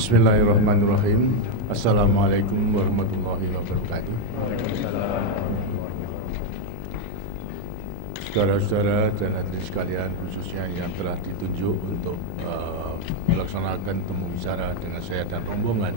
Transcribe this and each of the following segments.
Bismillahirrahmanirrahim. Assalamualaikum warahmatullahi wabarakatuh. Saudara-saudara dan hadirin sekalian, khususnya yang telah ditunjuk untuk melaksanakan temu bicara dengan saya dan rombongan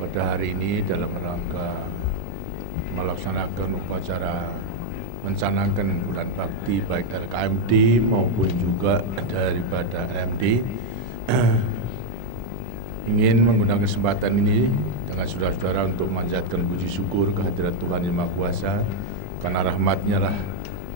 pada hari ini dalam rangka melaksanakan upacara mencanangkan bulan bakti baik dari KMD maupun juga daripada MD. Ingin menggunakan kesempatan ini dengan saudara-saudara untuk memanjatkan puji syukur kehadirat Tuhan Yang Maha Kuasa, karena rahmat-Nya lah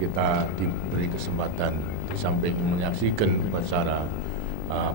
kita diberi kesempatan di samping menyaksikan upacara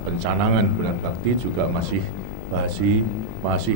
pencanangan bulan bakti juga masih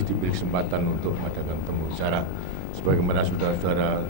diberi kesempatan untuk mengadakan temu bicara. Sebagaimana saudara-saudara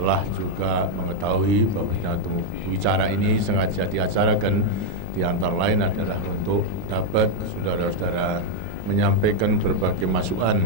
telah juga mengetahui bahwa temu bicara ini sengaja diacarakan di antara lain adalah untuk dapat saudara-saudara menyampaikan berbagai masukan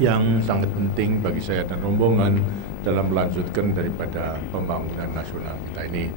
yang sangat penting bagi saya dan rombongan dalam melanjutkan daripada pembangunan nasional kita ini.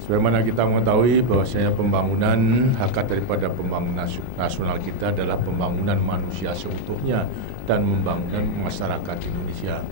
Sebagaimana kita mengetahui bahwasanya pembangunan, hakikat daripada pembangunan nasional kita adalah pembangunan manusia seutuhnya dan pembangunan masyarakat Indonesia.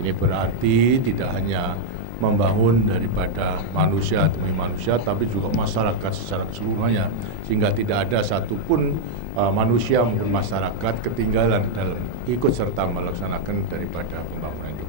Ini berarti tidak hanya membangun daripada manusia demi manusia, tapi juga masyarakat secara keseluruhannya, sehingga tidak ada satupun manusia maupun masyarakat ketinggalan dalam ikut serta melaksanakan daripada pembangunan itu.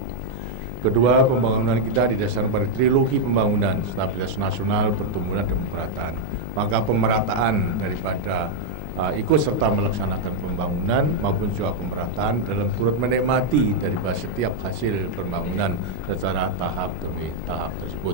Kedua, pembangunan kita didasarkan pada trilogi pembangunan, stabilitas nasional, pertumbuhan, dan pemerataan. Maka pemerataan daripada ikut serta melaksanakan pembangunan maupun juga pemerataan dalam turut menikmati daripada setiap hasil pembangunan secara tahap demi tahap tersebut.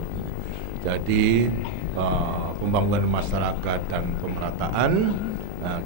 Jadi pembangunan masyarakat dan pemerataan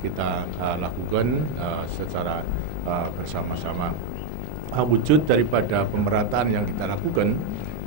kita lakukan secara bersama-sama. Wujud daripada pemerataan yang kita lakukan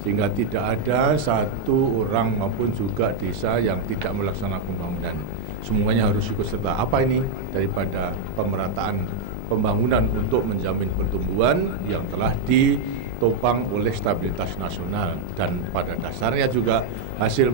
sehingga tidak ada satu orang maupun juga desa yang tidak melaksanakan pembangunan. Semuanya harus ikut serta. Apa ini? Daripada pemerataan pembangunan untuk menjamin pertumbuhan yang telah ditopang oleh stabilitas nasional, dan pada dasarnya juga hasil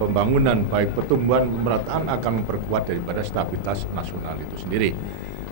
pembangunan baik pertumbuhan pemerataan akan memperkuat daripada stabilitas nasional itu sendiri.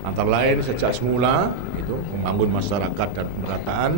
Antara lain sejak semula itu membangun masyarakat dan pemerataan,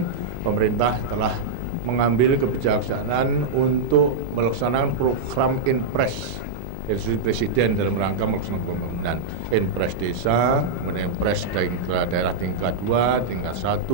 pemerintah telah mengambil kebijaksanaan untuk melaksanakan program Inpres Instruksi Presiden dalam rangka melaksanakan pembangunan Inpres desa, kemudian Inpres daerah tingkat 2, tingkat 1,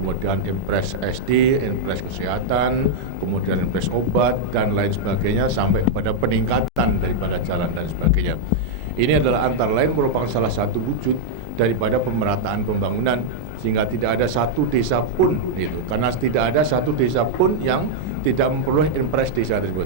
kemudian Inpres SD, Inpres kesehatan, kemudian Inpres obat dan lain sebagainya sampai kepada peningkatan daripada jalan dan sebagainya. Ini adalah antara lain merupakan salah satu wujud daripada pemerataan pembangunan, sehingga tidak ada satu desa pun itu, karena tidak ada satu desa pun yang tidak memperoleh Inpres desa tersebut.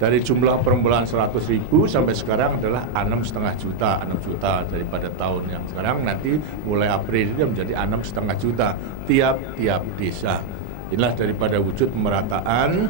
Dari jumlah permulaan 100.000 sampai sekarang adalah 6,5 juta, 6 juta daripada tahun yang sekarang, nanti mulai April ini menjadi 6,5 juta tiap-tiap desa. Inilah daripada wujud pemerataan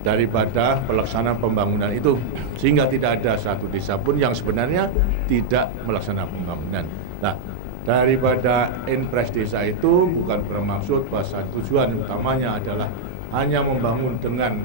daripada pelaksanaan pembangunan itu, sehingga tidak ada satu desa pun yang sebenarnya tidak melaksanakan pembangunan. Nah, daripada Inpres desa itu bukan bermaksud bahwa tujuan utamanya adalah hanya membangun dengan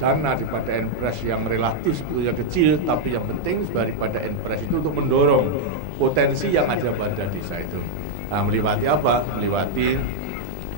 dana daripada Inpres yang relatif yang kecil, tapi yang penting daripada Inpres itu untuk mendorong potensi yang ada pada desa itu. Melewati apa? Melewati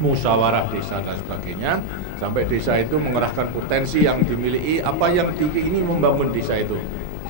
musyawarah desa dan sebagainya, sampai desa itu mengerahkan potensi yang dimiliki, apa yang diingini membangun desa itu,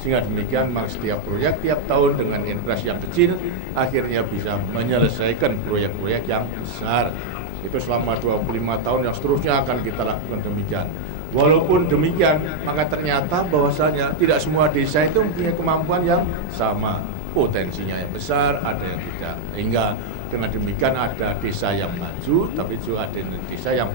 sehingga demikian maka setiap proyek tiap tahun dengan Inpres yang kecil akhirnya bisa menyelesaikan proyek-proyek yang besar. Itu selama 25 tahun yang seterusnya akan kita lakukan demikian. Walaupun demikian, maka ternyata bahwasanya tidak semua desa itu mempunyai kemampuan yang sama, potensinya yang besar, ada yang tidak. Hingga dengan demikian ada desa yang maju, tapi juga ada desa yang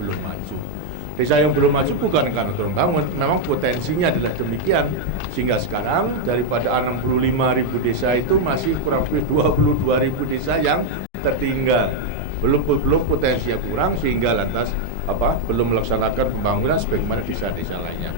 belum maju. Desa yang belum maju bukan karena turun bangun, memang potensinya adalah demikian. Sehingga sekarang daripada 65.000 desa itu masih kurang lebih 22.000 desa yang tertinggal. Belum potensinya kurang, sehingga lantas belum melaksanakan pembangunan sebagaimana desa-desa lainnya.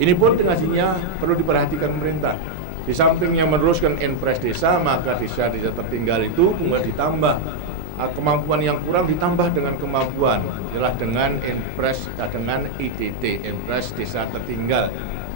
Ini pun dengan sini perlu diperhatikan pemerintah. Di sampingnya meneruskan Inpres desa, maka desa-desa tertinggal itu kemudian ditambah kemampuan yang kurang ditambah dengan kemampuan, adalah dengan Inpres dengan IDT, Inpres desa tertinggal.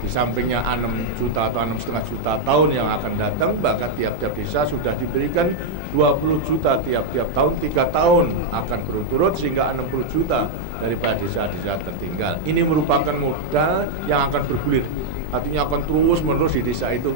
Di sampingnya 6 juta atau 6,5 juta tahun yang akan datang, bahkan tiap-tiap desa sudah diberikan 20 juta tiap-tiap tahun, 3 tahun akan berturut sehingga 60 juta daripada desa-desa tertinggal. Ini merupakan modal yang akan bergulir, artinya akan terus-menerus di desa itu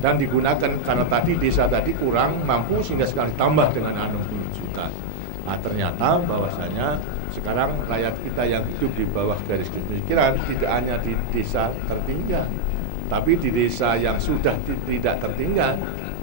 dan digunakan karena tadi desa tadi kurang mampu sehingga sekarang ditambah dengan 60 juta. Nah, ternyata bahwasanya sekarang rakyat kita yang hidup di bawah garis kemiskinan tidak hanya di desa tertinggal, tapi di desa yang sudah tidak tertinggal,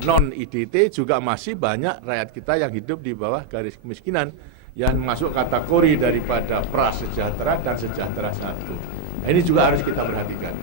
non-IDT juga masih banyak rakyat kita yang hidup di bawah garis kemiskinan yang masuk kategori daripada prasejahtera dan sejahtera satu. Nah, ini juga harus kita perhatikan.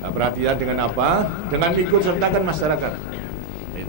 Nah, perhatian dengan apa? Dengan ikut sertakan masyarakat.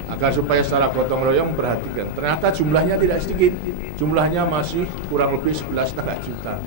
Agar supaya secara gotong royong perhatikan. Ternyata jumlahnya tidak sedikit. Jumlahnya masih kurang lebih 11,5 juta.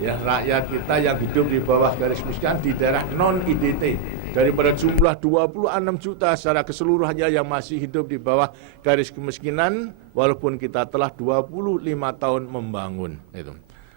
Ya, rakyat kita yang hidup di bawah garis kemiskinan di daerah non-IDT. Daripada jumlah 26 juta secara keseluruhannya yang masih hidup di bawah garis kemiskinan, walaupun kita telah 25 tahun membangun. Itu.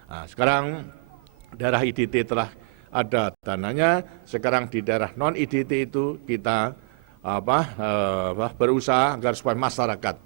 Nah, sekarang daerah IDT telah ada dananya, sekarang di daerah non-IDT itu kita berusaha agar supaya masyarakat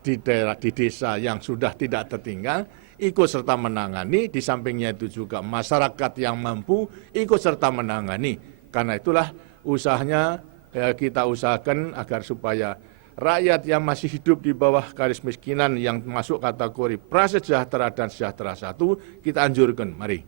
di daerah di desa yang sudah tidak tertinggal ikut serta menangani, di sampingnya itu juga masyarakat yang mampu ikut serta menangani. Karena itulah usahanya kita usahakan agar supaya rakyat yang masih hidup di bawah garis kemiskinan yang masuk kategori prasejahtera dan sejahtera satu kita anjurkan, mari.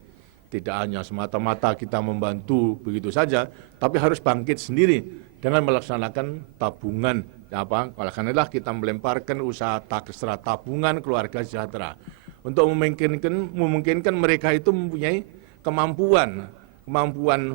Tidak hanya semata-mata kita membantu begitu saja, tapi harus bangkit sendiri dengan melaksanakan tabungan. Oleh karena itulah kita melemparkan usaha taksra tabungan keluarga sejahtera untuk memungkinkan mereka itu mempunyai kemampuan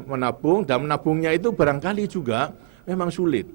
menabung, dan menabungnya itu barangkali juga memang sulit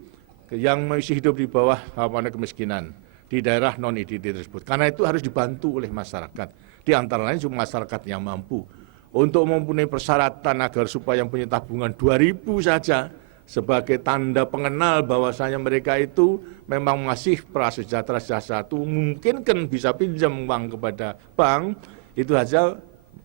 yang masih hidup di bawah kemiskinan di daerah non-IDT tersebut. Karena itu harus dibantu oleh masyarakat, di antara lain juga masyarakat yang mampu. Untuk mempunyai persyaratan agar supaya punya tabungan 2.000 saja sebagai tanda pengenal bahwasanya mereka itu memang masih prasejahtera satu, mungkin kan bisa pinjam uang kepada bank, itu saja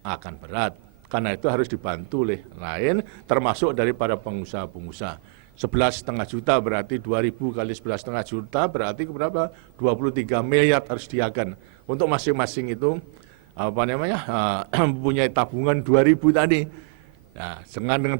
akan berat. Karena itu harus dibantu oleh lain, termasuk daripada pengusaha-pengusaha. 11,5 juta berarti 2.000 kali 11,5 juta berarti berapa? 23 miliar harus diakan untuk masing-masing itu mempunyai tabungan 2.000 tadi. Nah, dengan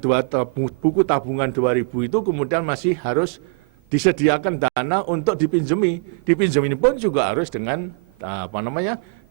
buku tabungan 2.000 itu kemudian masih harus disediakan dana untuk dipinjemi. Dipinjemi pun juga harus dengan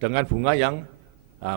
dengan bunga yang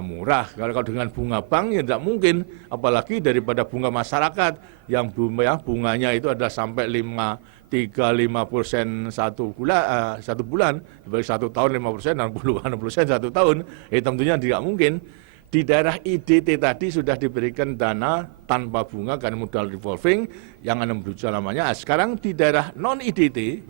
murah. Kalau dengan bunga bank ya tidak mungkin, apalagi daripada bunga masyarakat yang bunganya itu ada sampai 35% satu bulan, sebagai 1 tahun 5%, 60% 1 tahun, tentunya tidak mungkin. Di daerah IDT tadi sudah diberikan dana tanpa bunga karena modal revolving yang 6 juta namanya. Sekarang di daerah non-IDT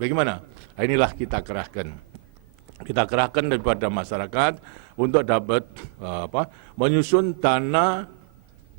bagaimana? Nah, inilah kita kerahkan. Kita kerahkan daripada masyarakat untuk dapat menyusun dana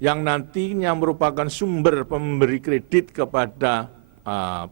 yang nantinya merupakan sumber pemberi kredit kepada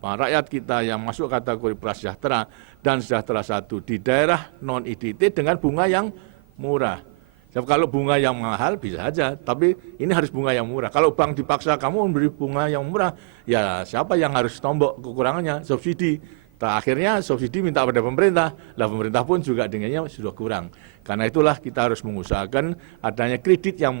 rakyat kita yang masuk kategori prasejahtera dan sejahtera satu di daerah non-IDT dengan bunga yang murah. Kalau bunga yang mahal bisa saja, tapi ini harus bunga yang murah. Kalau bank dipaksa kamu memberi bunga yang murah, ya siapa yang harus tombok kekurangannya? Subsidi. Akhirnya subsidi minta pada pemerintah, pemerintah pun juga dengannya sudah kurang. Karena itulah kita harus mengusahakan adanya kredit yang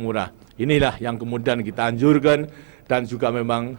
murah. Inilah yang kemudian kita anjurkan, dan juga memang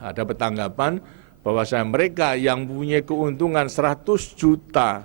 ada petanggapan bahwa mereka yang punya keuntungan 100 juta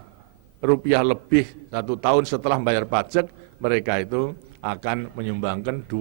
rupiah lebih 1 tahun setelah bayar pajak, mereka itu akan menyumbangkan 2%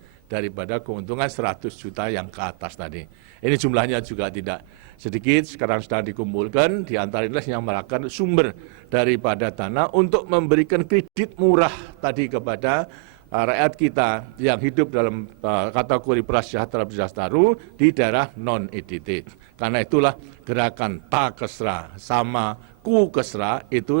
daripada keuntungan 100 juta yang ke atas tadi. Ini jumlahnya juga tidak sedikit, sekarang sedang dikumpulkan, di antara inilah yang merupakan sumber daripada dana untuk memberikan kredit murah tadi kepada rakyat kita yang hidup dalam kategori prasejahtera sejahtera di daerah non-IDT. Karena itulah gerakan Takesra sama Kukesra itu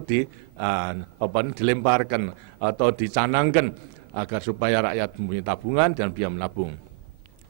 dilemparkan atau dicanangkan agar supaya rakyat mempunyai tabungan dan bisa menabung.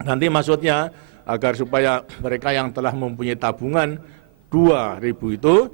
Nanti maksudnya agar supaya mereka yang telah mempunyai tabungan 2.000 itu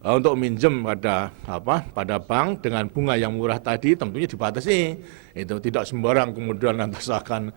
untuk minjem pada bank dengan bunga yang murah tadi tentunya dibatasi. Itu tidak sembarang kemudian lantas akan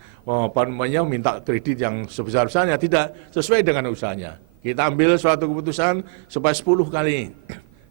minta kredit yang sebesar-besarnya, tidak, sesuai dengan usahanya. Kita ambil suatu keputusan supaya 10 kali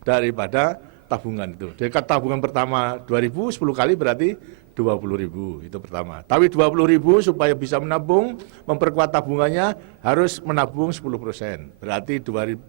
daripada tabungan itu. Jadi tabungan pertama 2.000, 10 kali berarti 20.000 itu pertama. Tapi 20.000 supaya bisa menabung, memperkuat tabungannya harus menabung 10%. Berarti 20.000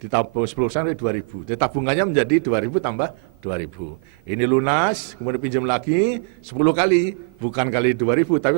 ditabung 10% dari 2.000. Jadi tabungannya menjadi 2.000 tambah 2.000. Ini lunas, kemudian pinjam lagi 10 kali, bukan kali 2.000 tapi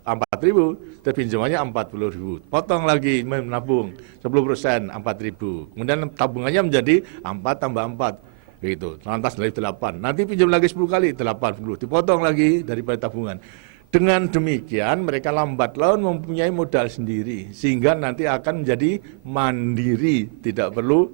4.000, terus pinjamannya 40.000. Potong lagi menabung 10%, 4.000. Kemudian tabungannya menjadi 4 tambah 4. Gitu, lantas dari 8. Nanti pinjam lagi 10 kali, 80. Dipotong lagi daripada tabungan. Dengan demikian mereka lambat laun mempunyai modal sendiri, sehingga nanti akan menjadi mandiri, tidak perlu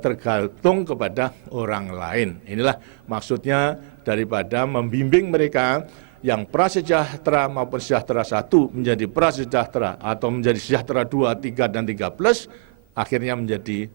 tergantung kepada orang lain. Inilah maksudnya daripada membimbing mereka yang prasejahtera maupun sejahtera 1 menjadi prasejahtera atau menjadi sejahtera 2, 3, dan 3 plus, akhirnya menjadi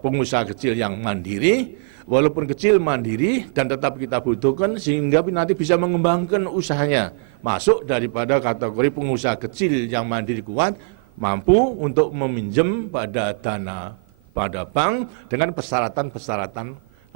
pengusaha kecil yang mandiri, walaupun kecil mandiri dan tetap kita butuhkan sehingga nanti bisa mengembangkan usahanya, masuk daripada kategori pengusaha kecil yang mandiri kuat, mampu untuk meminjam pada dana pada bank dengan persyaratan-persyaratan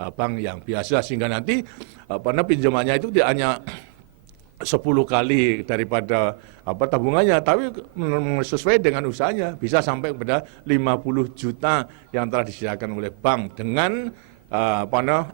bank yang biasa, sehingga nanti pinjamannya itu tidak hanya 10 kali daripada tabungannya, tapi sesuai dengan usahanya bisa sampai kepada 50 juta yang telah disediakan oleh bank dengan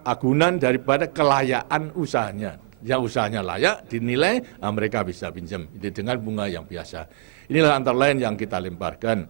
agunan daripada kelayaan usahanya. Yang usahanya layak dinilai, mereka bisa pinjam dengan bunga yang biasa. Inilah antara lain yang kita lemparkan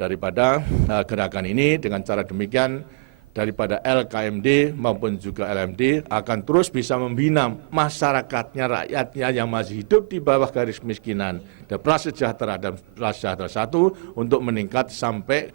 daripada gerakan ini. Dengan cara demikian daripada LKMD maupun juga LMD akan terus bisa membina masyarakatnya, rakyatnya yang masih hidup di bawah garis kemiskinan, dan prasejahtera dan prasejahtera 1 untuk meningkat sampai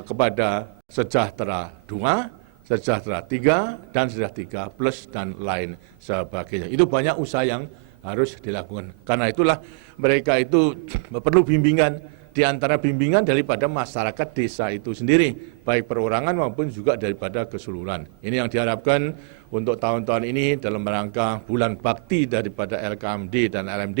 kepada sejahtera 2, sejahtera 3, dan sejahtera 3 plus dan lain sebagainya. Itu banyak usaha yang harus dilakukan. Karena itulah mereka itu perlu bimbingan, di antara bimbingan daripada masyarakat desa itu sendiri, baik perorangan maupun juga daripada keseluruhan. Ini yang diharapkan untuk tahun-tahun ini dalam rangka bulan bakti daripada LKMD dan LMD,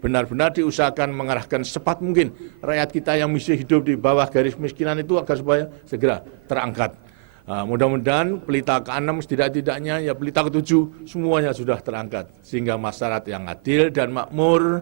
benar-benar diusahakan mengarahkan secepat mungkin rakyat kita yang masih hidup di bawah garis kemiskinan itu agar supaya segera terangkat. Mudah-mudahan pelita ke-6 setidak-tidaknya, ya pelita ke-7 semuanya sudah terangkat, sehingga masyarakat yang adil dan makmur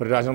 berdasarkan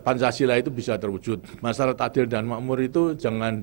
Pancasila itu bisa terwujud. Masyarakat adil dan makmur itu jangan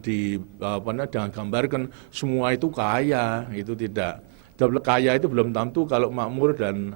jangan gambarkan semua itu kaya, itu tidak. Kaya itu belum tentu kalau makmur dan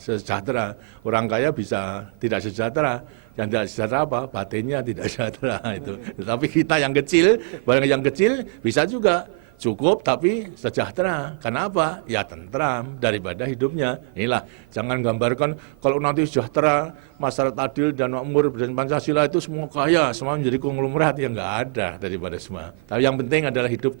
sejahtera. Orang kaya bisa tidak sejahtera. Yang tidak sejahtera batinnya tidak sejahtera itu. Tapi kita yang kecil, barang yang kecil bisa juga cukup tapi sejahtera. Kenapa? Ya tentram daripada hidupnya. Inilah, jangan gambarkan kalau nanti sejahtera, masyarakat adil dan makmur berdasarkan Pancasila itu semua kaya, semua menjadi konglomerat, yang enggak ada daripada semua. Tapi yang penting adalah hidup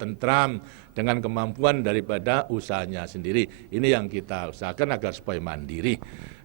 tentram dengan kemampuan daripada usahanya sendiri. Ini yang kita usahakan agar supaya mandiri.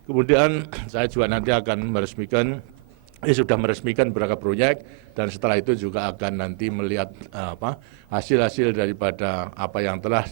Kemudian saya juga nanti akan sudah meresmikan beberapa proyek, dan setelah itu juga akan nanti melihat hasil-hasil daripada apa yang telah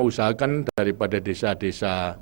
usahakan daripada desa-desa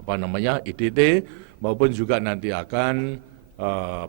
IDT, maupun juga nanti akan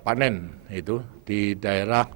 panen itu di daerah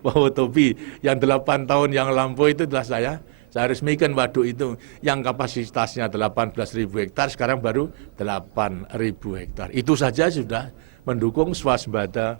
Wotobi yang 8 tahun yang lampau itu adalah saya resmikan waduk itu yang kapasitasnya 18.000 hektar, sekarang baru 8.000 hektar. Itu saja sudah mendukung swasembada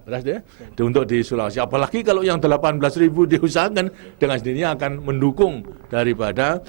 untuk di Sulawesi. Apalagi kalau yang 18.000 diusahakan, dengan sendirinya akan mendukung daripada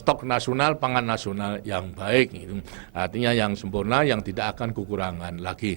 stok nasional, pangan nasional yang baik. Artinya yang sempurna, yang tidak akan kekurangan lagi.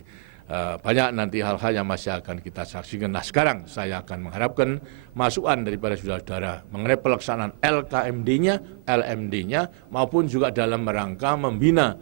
Banyak nanti hal-hal yang masih akan kita saksikan. Nah, sekarang saya akan mengharapkan masukan daripada saudara-saudara mengenai pelaksanaan LKMD-nya, LMD-nya, maupun juga dalam rangka membina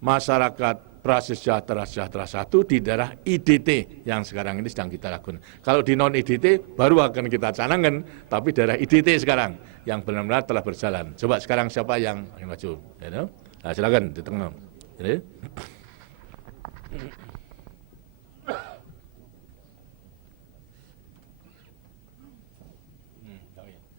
masyarakat prasejahtera sejahtera 1 di daerah IDT yang sekarang ini sedang kita lakukan. Kalau di non-IDT baru akan kita canangkan, tapi daerah IDT sekarang yang benar-benar telah berjalan. Coba sekarang siapa yang maju? Nah, silakan di tengah.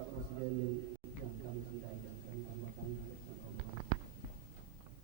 Bapak Presiden yang kami cintai dan kami banggakan bersama Allah.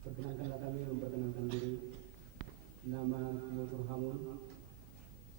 Perkenankanlah kami memperkenalkan diri. Nama Dr. Hamun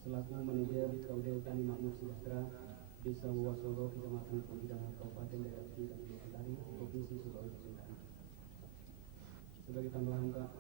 selaku manajer KUD Tani Makmur Sejahtera Desa Wawasolo, Kecamatan Pontianak, Kabupaten Daerah dan Kendari, Provinsi Sulawesi Selatan. Sebagai tambahan Pak,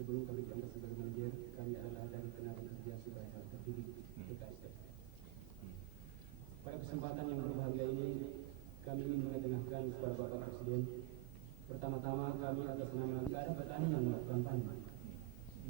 sebelum kami diangkat sebagai manajer, kami adalah dari Tenaga Kerja Surabaya Terpilih TKST. Pada kesempatan yang berbahagia ini, kami ingin mengetengahkan kepada Bapak Presiden. Pertama-tama kami atas nama negara petani yang melakukan panen.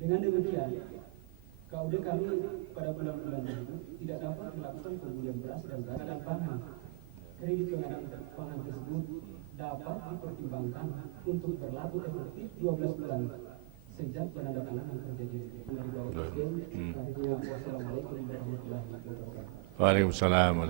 Dengan demikian, KUD kami pada bulan-bulan itu tidak dapat melakukan pembelian beras dan bahan pangan. Kredit pengadaan pangan tersebut dapat dipertimbangkan untuk berlaku efektif 12 bulan sejak penandatanganan perjanjian. Wassalamualaikum warahmatullahi wabarakatuh. Waalaikumsalam.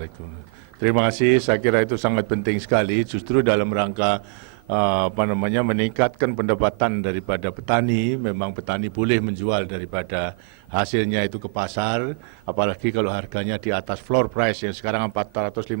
Terima kasih. Saya kira itu sangat penting sekali. Justru dalam rangka meningkatkan pendapatan daripada petani. Memang petani boleh menjual daripada hasilnya itu ke pasar, apalagi kalau harganya di atas floor price yang sekarang 450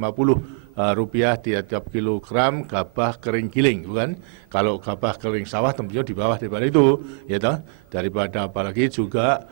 rupiah tiap kilogram gabah kering giling, bukan? Kalau gabah kering sawah tentunya di bawah daripada itu, ya toh. Daripada apalagi juga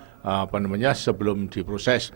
sebelum diproses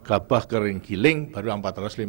gabah kering giling baru 450,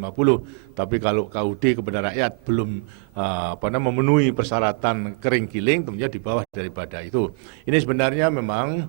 tapi kalau KUD kepada rakyat belum memenuhi persyaratan kering giling tentunya di bawah daripada itu. Ini sebenarnya memang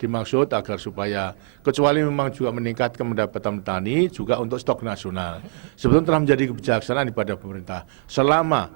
dimaksud agar supaya kecuali memang juga meningkatkan pendapatan petani juga untuk stok nasional. Sebetulnya telah menjadi kebijaksanaan daripada pemerintah selama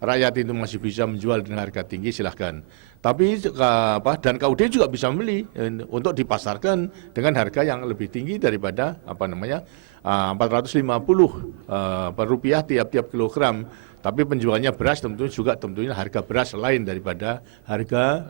rakyat itu masih bisa menjual dengan harga tinggi, silahkan. Tapi dan KUD juga bisa membeli untuk dipasarkan dengan harga yang lebih tinggi daripada 450 per rupiah tiap kilogram. Tapi penjualnya beras tentunya harga beras lain daripada harga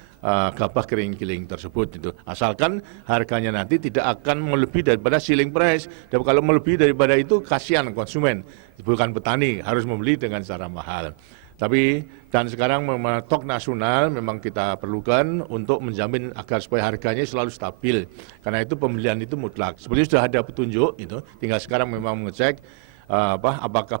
gabah kering giling tersebut itu. Asalkan harganya nanti tidak akan melebihi daripada ceiling price. Dan kalau melebihi daripada itu kasihan konsumen, bukan petani harus membeli dengan cara mahal. Tapi dan sekarang stok nasional memang kita perlukan untuk menjamin agar supaya harganya selalu stabil. Karena itu pembelian itu mutlak. Sebenarnya sudah ada petunjuk itu, tinggal sekarang memang mengecek apakah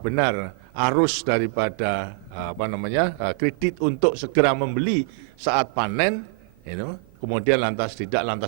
benar arus daripada kredit untuk segera membeli saat panen itu, kemudian lantas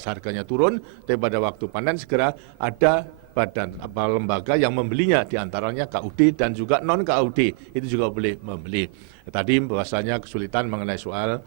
harganya turun, tapi pada waktu panen segera ada badan lembaga yang membelinya, diantaranya KUD dan juga non KUD itu juga boleh membeli. Tadi bahwasanya kesulitan mengenai soal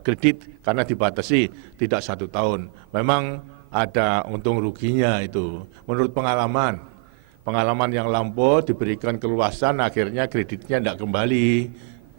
kredit karena dibatasi tidak 1 tahun. Memang ada untung ruginya itu. Menurut pengalaman yang lampau diberikan keluasan akhirnya kreditnya tidak kembali,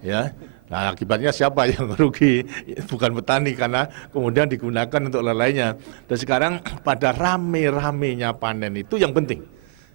ya. Nah, akibatnya siapa yang rugi? Bukan petani karena kemudian digunakan untuk lainnya. Dan sekarang pada rame-ramenya panen itu yang penting.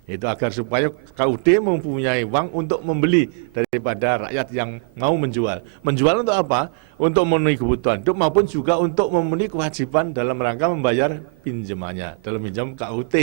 Itu agar supaya KUD mempunyai uang untuk membeli daripada rakyat yang mau menjual. Menjual untuk apa? Untuk memenuhi kebutuhan hidup maupun juga untuk memenuhi kewajiban dalam rangka membayar pinjamannya. Dalam pinjam KUD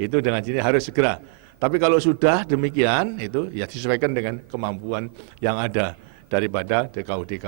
itu dengan sini harus segera. Tapi kalau sudah demikian itu ya disesuaikan dengan kemampuan yang ada daripada KUD.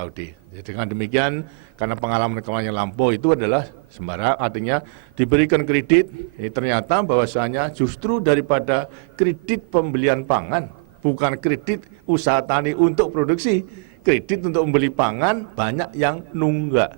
Dengan demikian, karena pengalaman yang lampau itu adalah sembarang, artinya diberikan kredit, ternyata bahwasanya justru daripada kredit pembelian pangan, bukan kredit usaha tani untuk produksi, kredit untuk membeli pangan banyak yang nunggak,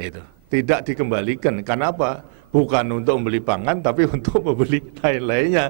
itu tidak dikembalikan. Karena apa? Bukan untuk membeli pangan, tapi untuk membeli lain-lainnya.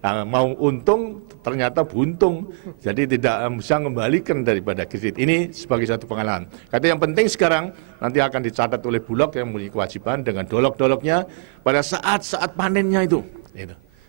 Nah, mau untung ternyata buntung, jadi tidak bisa mengembalikan daripada kredit. Ini sebagai satu pengalaman. Kata yang penting sekarang nanti akan dicatat oleh Bulog yang mempunyai kewajiban dengan dolok-doloknya pada saat-saat panennya itu,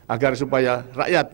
agar supaya rakyat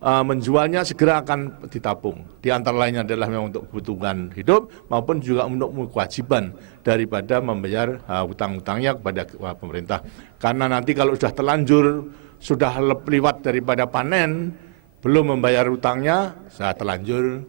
menjualnya segera akan ditabung. Di antara lainnya adalah memang untuk kebutuhan hidup maupun juga untuk kewajiban daripada membayar hutang-hutangnya kepada pemerintah. Karena nanti kalau sudah terlanjur, sudah lewat daripada panen, belum membayar hutangnya, saya terlanjur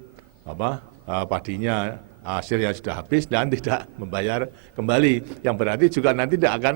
padinya hasilnya sudah habis dan tidak membayar kembali. Yang berarti juga nanti tidak akan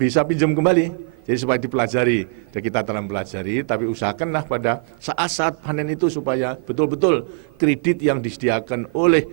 bisa pinjam kembali. Jadi supaya dipelajari, dan kita telah mempelajari, tapi usahakanlah pada saat-saat panen itu supaya betul-betul kredit yang disediakan oleh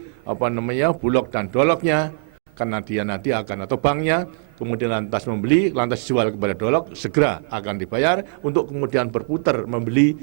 Bulog dan doloknya, karena dia nanti akan atau banknya kemudian lantas membeli, lantas jual kepada Dolok, segera akan dibayar untuk kemudian berputar membeli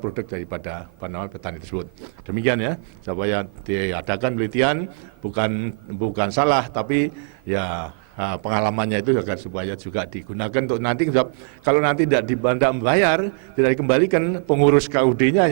produk daripada petani tersebut. Demikian ya, supaya diadakan penelitian bukan salah, tapi ya pengalamannya itu agar supaya juga digunakan untuk nanti, kalau nanti tidak membayar, tidak dikembalikan, pengurus KUD-nya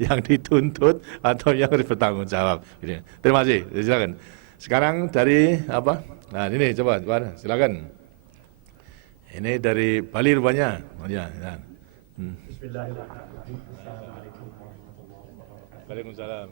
yang dituntut atau yang harus bertanggung jawab. Terima kasih. Silakan. Sekarang dari apa? Nah ini coba silakan. Ini dari Bali rupanya. Ya. Bismillahirrahmanirrahim. Assalamualaikum warahmatullahi wabarakatuh. Waalaikumsalam.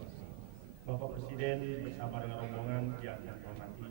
Bapak Presiden bersama dengan rombongan yang kami hormati.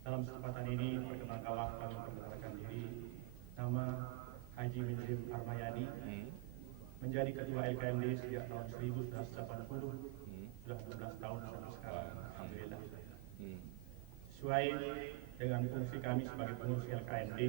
Dalam kesempatan ini perkenalkanlah kami memperkenalkan diri. Nama Haji Menjim Armayadi. Menjadi Ketua LKMD sejak tahun 1980, sudah 12 tahun sampai sekarang, alhamdulillah. Sesuai dengan fungsi kami sebagai pengurus LKMD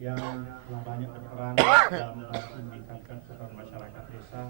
yang telah banyak berperan dalam membantu meningkatkan kesejahteraan masyarakat desa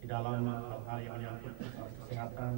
di dalam hal-hal yang menyangkut kesehatan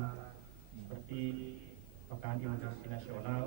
seperti pekan imunisasi nasional,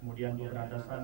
kemudian pemberantasan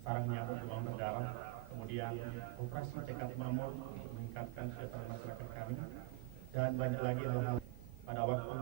sarang nyamuk demam berdarah, kemudian operasi tekad mamur untuk meningkatkan kesejahteraan masyarakat kami, dan banyak lagi hal-hal. Pada waktu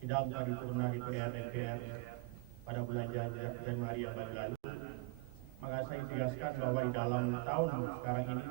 sidang paripurna DPR MPR pada bulan Januari yang baru lalu, maka saya tegaskan bahwa di dalam tahun sekarang ini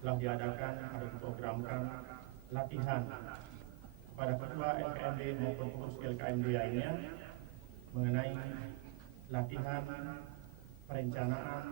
telah diadakan atau diprogramkan latihan kepada ketua LKMD maupun pengurus LKMD lainnya mengenai latihan perencanaan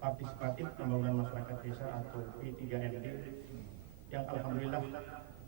partisipatif pembangunan masyarakat desa atau P3MD, yang alhamdulillah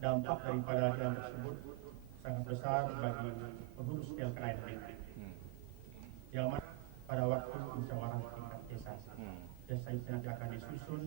dampak daripada latihan tersebut sangat besar bagi pengurus LKMD, yang mana pada waktu musyawarah tingkat desa. Desa itu nanti akan disusun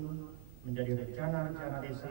menjadi rencana desa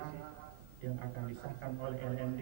yang akan disahkan oleh LMD,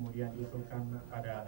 kemudian diusulkan kepada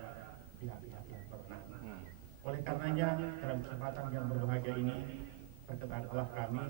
pihak-pihak yang berwenang. Oleh karenanya, dalam kesempatan yang berbahagia ini, perkenalah kami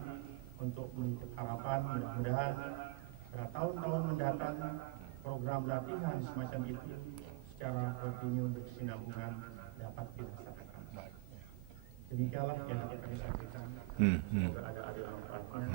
untuk menitip harapan mudah-mudahan pada tahun-tahun mendatang program latihan semacam itu secara kontinu berkesinambungan dapat dilaksanakan. Demikianlah yang dapat kami sampaikan. Semoga ada manfaatnya.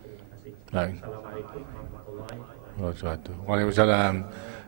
Terima kasih. Assalamualaikum warahmatullahi wabarakatuh. Waalaikumsalam.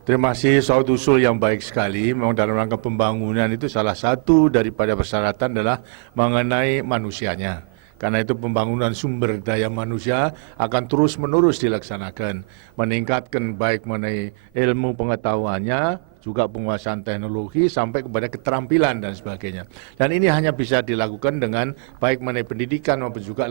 Terima kasih, soal usul yang baik sekali. Memang dalam rangka pembangunan itu salah satu daripada persyaratan adalah mengenai manusianya. Karena itu pembangunan sumber daya manusia akan terus-menerus dilaksanakan. Meningkatkan baik mengenai ilmu pengetahuannya, juga penguasaan teknologi, sampai kepada keterampilan dan sebagainya. Dan ini hanya bisa dilakukan dengan baik mengenai pendidikan maupun juga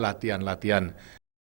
latihan-latihan.